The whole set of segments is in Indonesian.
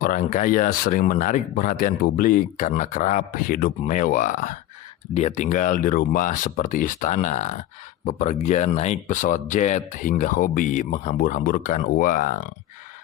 Orang kaya sering menarik perhatian publik karena kerap hidup mewah. Dia tinggal di rumah seperti istana, bepergian naik pesawat jet hingga hobi menghambur-hamburkan uang.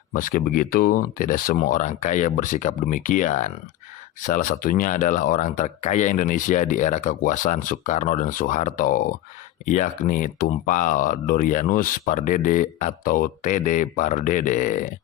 Meski begitu, tidak semua orang kaya bersikap demikian. Salah satunya adalah orang terkaya Indonesia di era kekuasaan Soekarno dan Soeharto, yakni Tumpal Dorianus Pardede atau TD Pardede.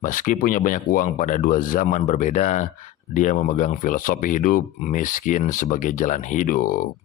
Meski punya banyak uang pada dua zaman berbeda, dia memegang filosofi hidup miskin sebagai jalan hidup.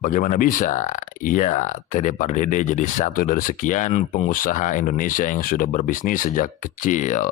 Bagaimana bisa? Ya, TD Pardede jadi satu dari sekian pengusaha Indonesia yang sudah berbisnis sejak kecil.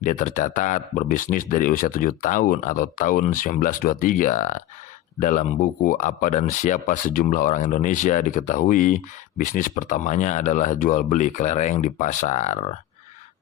Dia tercatat berbisnis dari usia 7 tahun atau tahun 1923. Dalam buku Apa dan Siapa Sejumlah Orang Indonesia diketahui bisnis pertamanya adalah jual beli kelereng di pasar.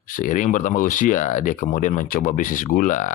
Seiring bertambah usia, dia kemudian mencoba bisnis gula.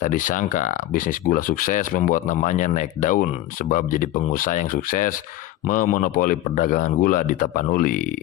Tak disangka, bisnis gula sukses membuat namanya naik daun sebab jadi pengusaha yang sukses memonopoli perdagangan gula di Tapanuli.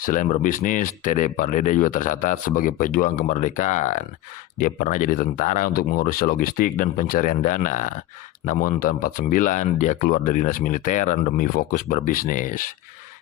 Selain berbisnis, TD Pardede juga tercatat sebagai pejuang kemerdekaan. Dia pernah jadi tentara untuk mengurus logistik dan pencarian dana. Namun tahun 49, dia keluar dari dinas militer dan demi fokus berbisnis.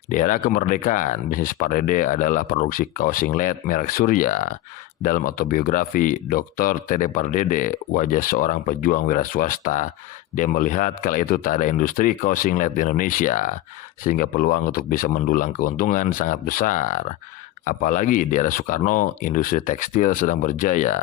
Di era kemerdekaan, bisnis Pardede adalah produksi kaos singlet merek Surya. Dalam autobiografi Dr. TD Pardede, wajah seorang pejuang wira swasta, dia melihat kala itu tak ada industri kaos singlet di Indonesia, sehingga peluang untuk bisa mendulang keuntungan sangat besar. Apalagi di era Soekarno, industri tekstil sedang berjaya.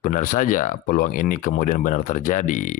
Benar saja, peluang ini kemudian benar terjadi.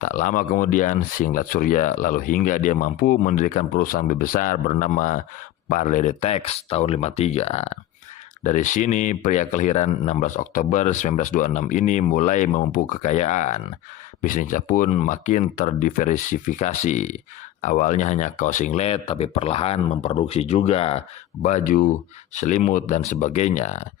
Tak lama kemudian, singlet Surya lalu hingga dia mampu mendirikan perusahaan lebih besar bernama Pardede Tex tahun 53. Dari sini, pria kelahiran 16 Oktober 1926 ini mulai memupuk kekayaan. Bisnisnya pun makin terdiversifikasi. Awalnya hanya kaos singlet, tapi perlahan memproduksi juga baju, selimut, dan sebagainya.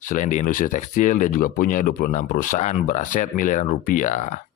Selain di industri tekstil, dia juga punya 26 perusahaan beraset miliaran rupiah.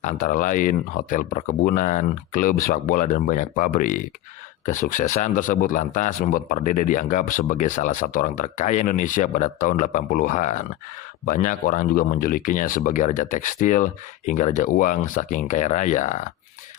Antara lain hotel perkebunan, klub sepak bola, dan banyak pabrik. Kesuksesan tersebut lantas membuat Pardede dianggap sebagai salah satu orang terkaya Indonesia pada tahun 80-an. Banyak orang juga menjulukinya sebagai raja tekstil hingga raja uang saking kaya raya.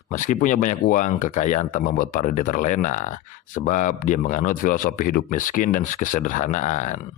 Meski punya banyak uang, kekayaan tak membuat Pardede terlena, sebab dia menganut filosofi hidup miskin dan kesederhanaan.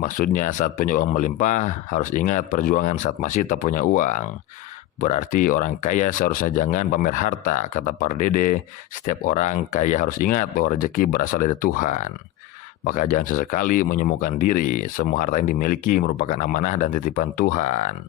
Maksudnya saat punya uang melimpah, harus ingat perjuangan saat masih tak punya uang. Berarti orang kaya seharusnya jangan pamer harta, kata Pardede. Setiap orang kaya harus ingat bahwa rezeki berasal dari Tuhan. Maka jangan sesekali menyembuhkan diri, semua harta yang dimiliki merupakan amanah dan titipan Tuhan.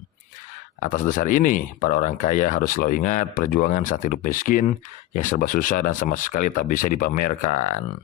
Atas dasar ini, para orang kaya harus selalu ingat perjuangan saat hidup miskin yang serba susah dan sama sekali tak bisa dipamerkan.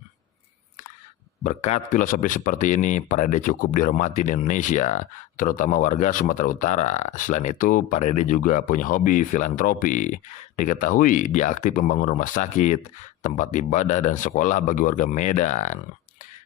Berkat filosofi seperti ini, Pardede cukup dihormati di Indonesia, terutama warga Sumatera Utara. Selain itu, Pardede juga punya hobi filantropi. Diketahui dia aktif membangun rumah sakit, tempat ibadah, dan sekolah bagi warga Medan.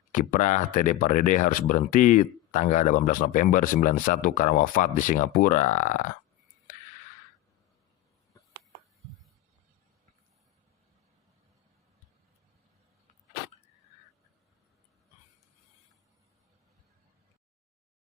Kiprah TD Pardede harus berhenti tanggal 18 November 1991 karena wafat di Singapura.